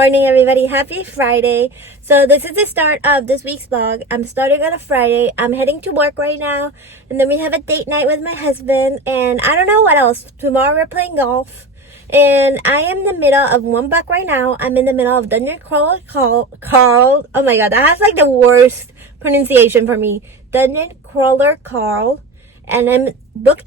morning, everybody. Happy Friday. So this is the start of this week's vlog. I'm starting on a Friday. I'm heading to work right now. And then we have a date night with my husband. And I don't know what else. Tomorrow we're playing golf. And I am in the middle of one book right now. I'm in the middle of Dungeon Crawler Carl. Oh my god, that has like the worst pronunciation for me. Dungeon Crawler Carl. And I'm book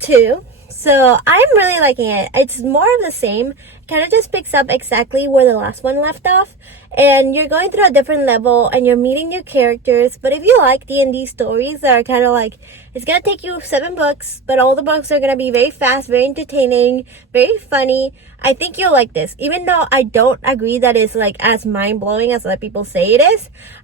2. So I'm really liking it. It's more of the same. Kind of just picks up exactly where the last one left off. And you're going through a different level and you're meeting new characters. But if you like D&D stories that are kind of like, it's going to take you 7 books, but all the books are going to be very fast, very entertaining, very funny. I think you'll like this. Even though I don't agree that it's like as mind-blowing as other people say it is.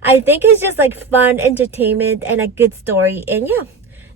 I think it's just like fun entertainment and a good story. And yeah.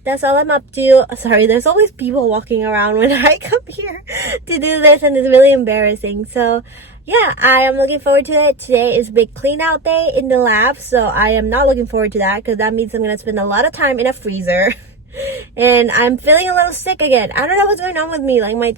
That's all I'm up to. Sorry, there's always people walking around when I come here to do this, and it's really embarrassing. So, yeah, I am looking forward to it. Today is big clean out day in the lab, so I am not looking forward to that because that means I'm going to spend a lot of time in a freezer. And I'm feeling a little sick again. I don't know what's going on with me. Like, my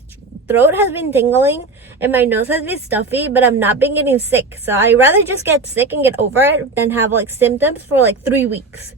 throat has been tingling and my nose has been stuffy, but I'm not been getting sick. So I'd rather just get sick and get over it than have, like, symptoms for, like, 3 weeks.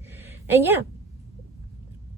And, yeah.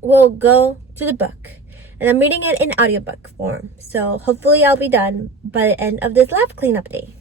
We'll go to the book, and I'm reading it in audiobook form, so hopefully I'll be done by the end of this lab cleanup day.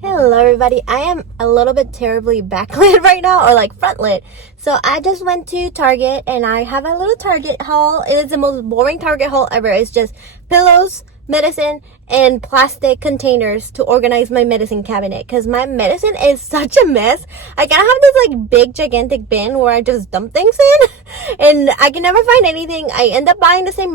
Hello everybody, I am a little bit terribly backlit right now, or like frontlit. So I just went to Target and I have a little Target haul. It is the most boring Target haul ever. It's just pillows, medicine, and plastic containers to organize my medicine cabinet because my medicine is such a mess. I kind of have this like big gigantic bin where I just dump things in and I can never find anything. I end up buying the same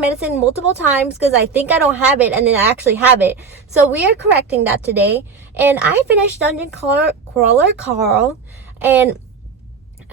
medicine multiple times because I think I don't have it and then I actually have it. So we are correcting that today. And I finished Dungeon Crawler Carl, and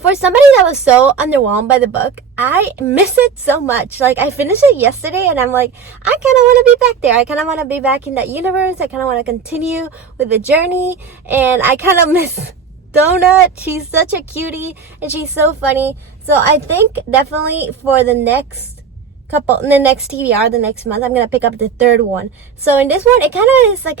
for somebody that was so underwhelmed by the book, I miss it so much. Like, I finished it yesterday, and I'm like, I kind of want to be back there. I kind of want to be back in that universe. I kind of want to continue with the journey, and I kind of miss Donut. She's such a cutie, and she's so funny. So I think definitely for the next TBR, the next month, I'm gonna pick up the 3rd one. So in this one, it kind of is like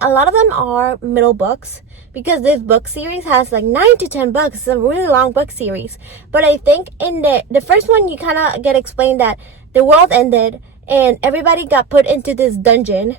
a lot of them are middle books because this book series has like 9 to 10 books. It's a really long book series. But I think in the first one, you kind of get explained that the world ended and everybody got put into this dungeon.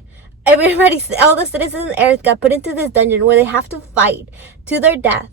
All the citizens on Earth got put into this dungeon where they have to fight to their death.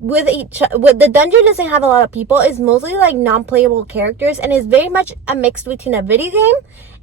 With the dungeon doesn't have a lot of people. It's mostly like non-playable characters, and it's very much a mix between a video game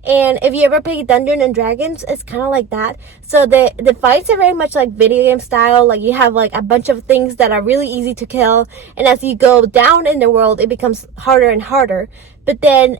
and if you ever play Dungeons and Dragons, it's kind of like that. So the fights are very much like video game style. Like, you have like a bunch of things that are really easy to kill, and as you go down in the world, it becomes harder and harder. But then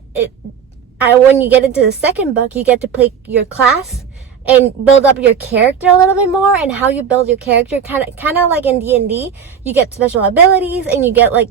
when you get into the second book, you get to play your class and build up your character a little bit more. And how you build your character, kind of like in D&D, you get special abilities, and you get like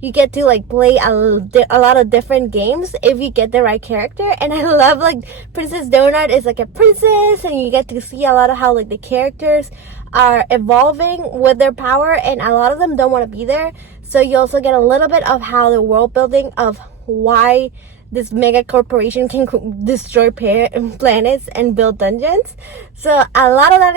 you get to like play a lot of different games if you get the right character. And I love like Princess Donut is like a princess, and you get to see a lot of how like the characters are evolving with their power, and a lot of them don't want to be there. So you also get a little bit of how the world building of why this mega corporation can destroy planets and build dungeons. So a lot of that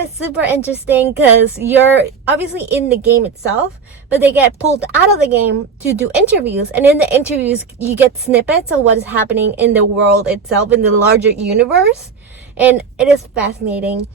is super interesting because you're obviously in the game itself, but they get pulled out of the game to do interviews. And in the interviews, you get snippets of what is happening in the world itself, in the larger universe. And it is fascinating.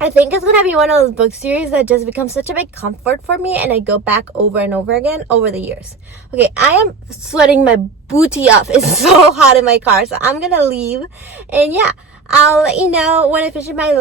I think it's going to be one of those book series that just becomes such a big comfort for me, and I go back over and over again over the years. Okay, I am sweating my booty off. It's so hot in my car, so I'm going to leave. And yeah, I'll let you know when I finish my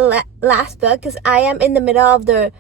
last book, because I am in the middle of the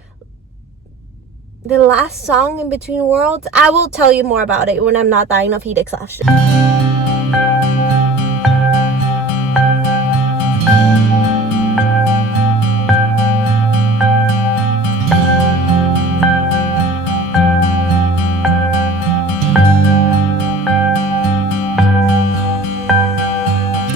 last song in Between Worlds. I will tell you more about it when I'm not dying of heat exhaustion.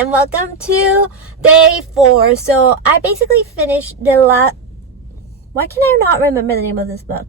and welcome to day 4. So I basically finished the last... Why can I not remember the name of this book?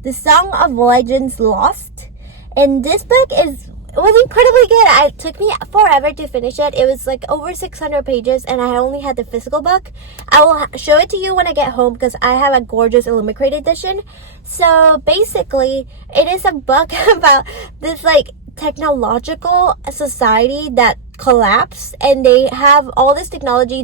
The Song of Legends Lost. And this book was incredibly good. It took me forever to finish it. It was like over 600 pages and I only had the physical book. I will show it to you when I get home because I have a gorgeous illuminated edition. So basically, it is a book about this like technological society that collapsed, and they have all this technology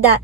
that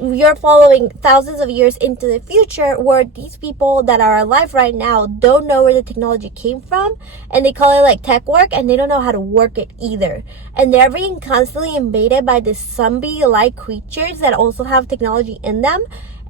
you're following thousands of years into the future, where these people that are alive right now don't know where the technology came from, and they call it like tech work, and they don't know how to work it either. And they're being constantly invaded by these zombie-like creatures that also have technology in them,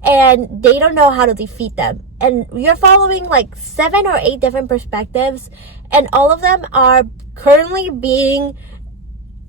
and they don't know how to defeat them. And you're following like 7 or 8 different perspectives, and all of them are currently being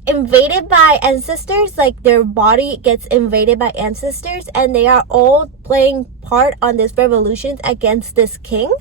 invaded by ancestors. Like their body gets invaded by ancestors, and they are all playing part on this revolution against this king.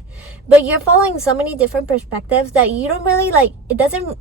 But you're following so many different perspectives that you don't really like, it doesn't,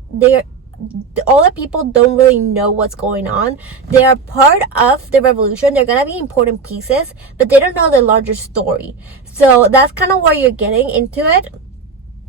all the people don't really know what's going on. They are part of the revolution, they're gonna be important pieces, but they don't know the larger story. So that's kind of where you're getting into it.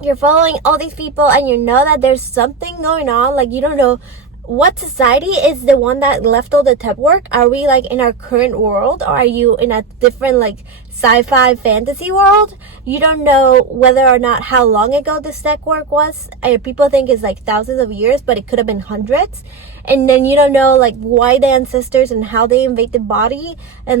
You're following all these people and you know that there's something going on. Like you don't know what society is the one that left all the tech work. Are we like in our current world, or are you in a different like sci-fi fantasy world? You don't know whether or not how long ago this tech work was. People think it's like thousands of years, but it could have been hundreds. And then you don't know like why the ancestors and how they invade the body, and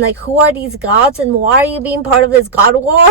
like who are these gods and why are you being part of this god war.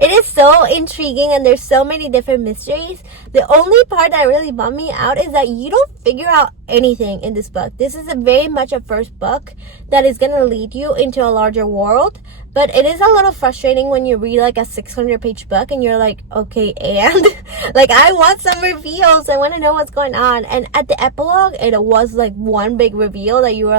It is so intriguing, and there's so many different mysteries. The only part that really bummed me out is that you don't figure out anything in this book. This is very much a first book that is going to lead you into a larger world. But it is a little frustrating when you read like a 600-page book and you're like, okay, and like I want some reveals. I want to know what's going on. And at the epilogue, it was like one big reveal that you were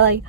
like,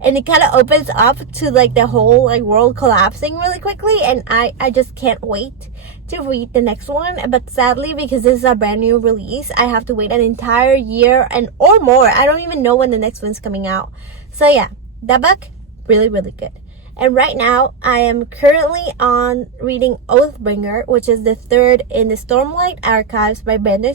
and it kind of opens up to like the whole like world collapsing really quickly. And I just can't wait to read the next one. But sadly, because this is a brand new release, I have to wait an entire year or more. I don't even know when the next one's coming out. So yeah, that book, really, really good. And right now, I am currently on reading Oathbringer, which is the third in the Stormlight Archives by Brandon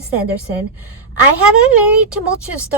Sanderson. I have a very tumultuous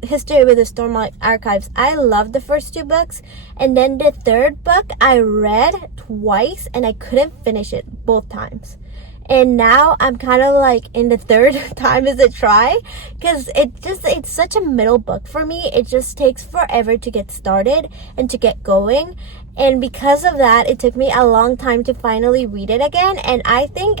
history with the Stormlight Archives. I loved the first 2 books, and then the third book I read twice, and I couldn't finish it both times. And now I'm kind of like in the third time as a try, because it's such a middle book for me. It just takes forever to get started and to get going. And because of that, it took me a long time to finally read it again. And I think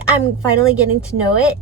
I'm finally getting to know it.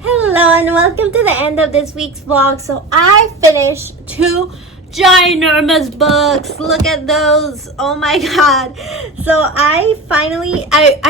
Hello and welcome to the end of this week's vlog. So I finished 2 ginormous books. Look at those. Oh my god. So I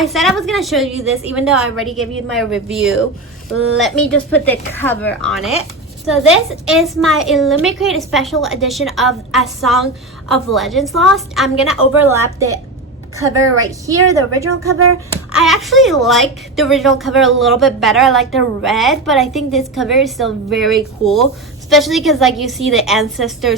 said I was gonna show you this, even though I already gave you my review. Let me just put the cover on it. So this is my Illuminate special edition of A Song of Legends Lost. I'm gonna overlap the cover right here, the original cover. I actually like the original cover a little bit better. I like the red, but I think this cover is still very cool, especially because like you see the ancestor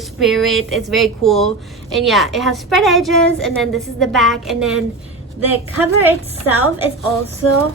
spirit. It's very cool. And yeah, it has spread edges, and then this is the back, and then the cover itself is also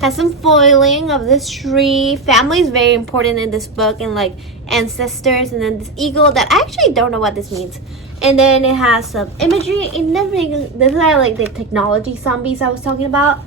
has some foiling of this tree. Family is very important in this book, and like ancestors, and then this eagle that I actually don't know what this means. And then it has some imagery in everything. This is like the technology zombies I was talking about.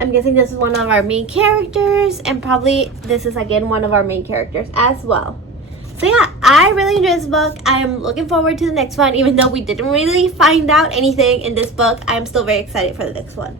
I'm guessing this is one of our main characters, and probably this is again one of our main characters as well. So yeah, I really enjoyed this book. I am looking forward to the next one. Even though we didn't really find out anything in this book, I'm still very excited for the next one.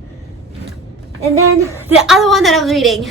And then the other one that I was reading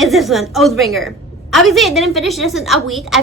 is this one, Oathbringer. Obviously, I didn't finish this in a week. I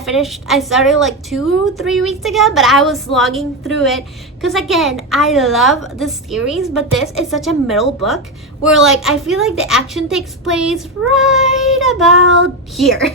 started like 2-3 weeks ago, but I was slogging through it. Because again, I love the series, but this is such a middle book where like I feel like the action takes place right about here.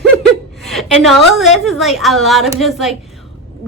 And all of this is like a lot of just like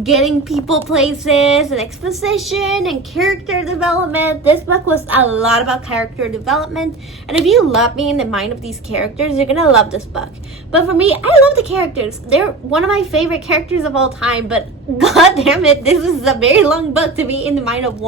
getting people places and exposition and character development. This book was a lot about character development, and if you love being in the mind of these characters, you're gonna love this book. But for me, I love the characters. They're one of my favorite characters of all time, but god damn it, this is a very long book to be in the mind of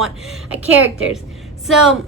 characters. So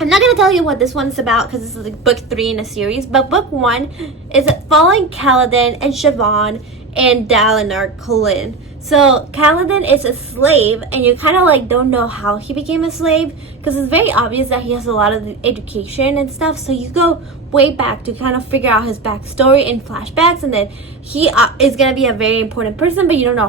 I'm not going to tell you what this one's about because this is like book 3 in a series, but book 1 is following Kaladin and Siobhan and Dalinar Kholin. So Kaladin is a slave, and you kind of like don't know how he became a slave because it's very obvious that he has a lot of education and stuff. So you go way back to kind of figure out his backstory in flashbacks, and then he is going to be a very important person, but you don't know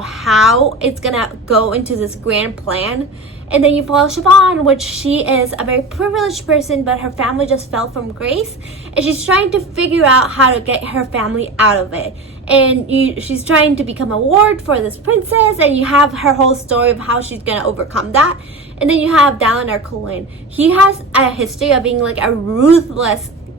how it's going to go into this grand plan. And then you follow Siobhan, which she is a very privileged person, but her family just fell from grace. And she's trying to figure out how to get her family out of it. And she's trying to become a ward for this princess. And you have her whole story of how she's going to overcome that. And then you have Dalinar Kholin. He has a history of being like a ruthless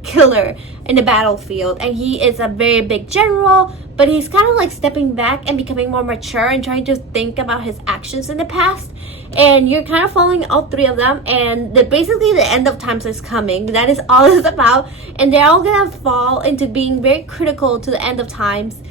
killer in the battlefield, and he is a very big general, but he's kind of like stepping back and becoming more mature and trying to think about his actions in the past. And you're kind of following all 3 of them, and basically the end of times is coming. That is all it's about, and they're all gonna fall into being very critical to the end of times.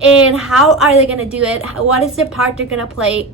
And how are they gonna do it? What is their part they're gonna play?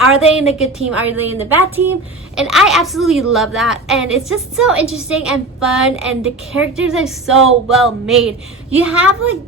Are they in the good team? Are they in the bad team? And I absolutely love that. And it's just so interesting and fun. And the characters are so well made. You have like,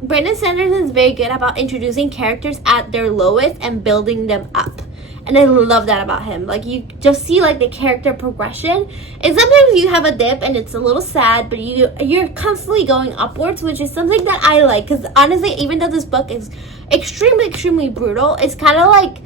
Brandon Sanderson is very good about introducing characters at their lowest and building them up. And I love that about him. Like, you just see like the character progression. And sometimes you have a dip and it's a little sad, but you're constantly going upwards, which is something that I like. Because honestly, even though this book is extremely brutal, it's kind of like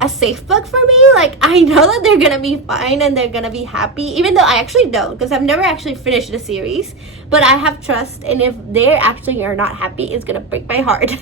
a safe book for me. Like, I know that they're gonna be fine and they're gonna be happy, even though I actually don't, because I've never actually finished the series, but I have trust, and if they actually are not happy, it's gonna break my heart.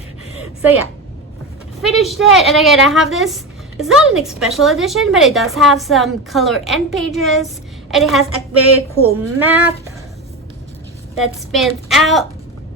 So yeah, finished it. And again, I have this, it's not an special edition, but it does have some color end pages, and it has a very cool map that spans out.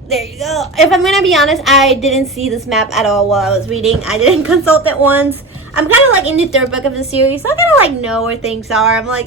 There you go. If I'm gonna be honest, I didn't see this map at all while I was reading. I didn't consult it once. I'm kind of like in the 3rd book of the series, so I kind of like know where things are. I'm like,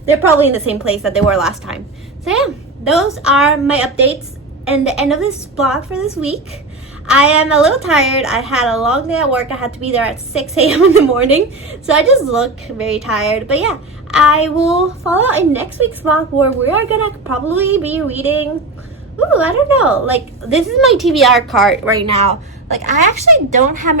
they're probably in the same place that they were last time. So yeah, those are my updates and the end of this vlog for this week. I am a little tired. I had a long day at work. I had to be there at 6 a.m. in the morning, so I just look very tired. But yeah, I will follow in next week's vlog where we are gonna probably be reading, I don't know, like, this is my TBR cart right now. Like, I actually don't have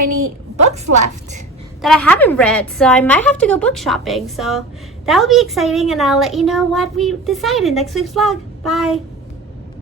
any books left that I haven't read, so I might have to go book shopping. So that will be exciting, and I'll let you know what we decide in next week's vlog. Bye.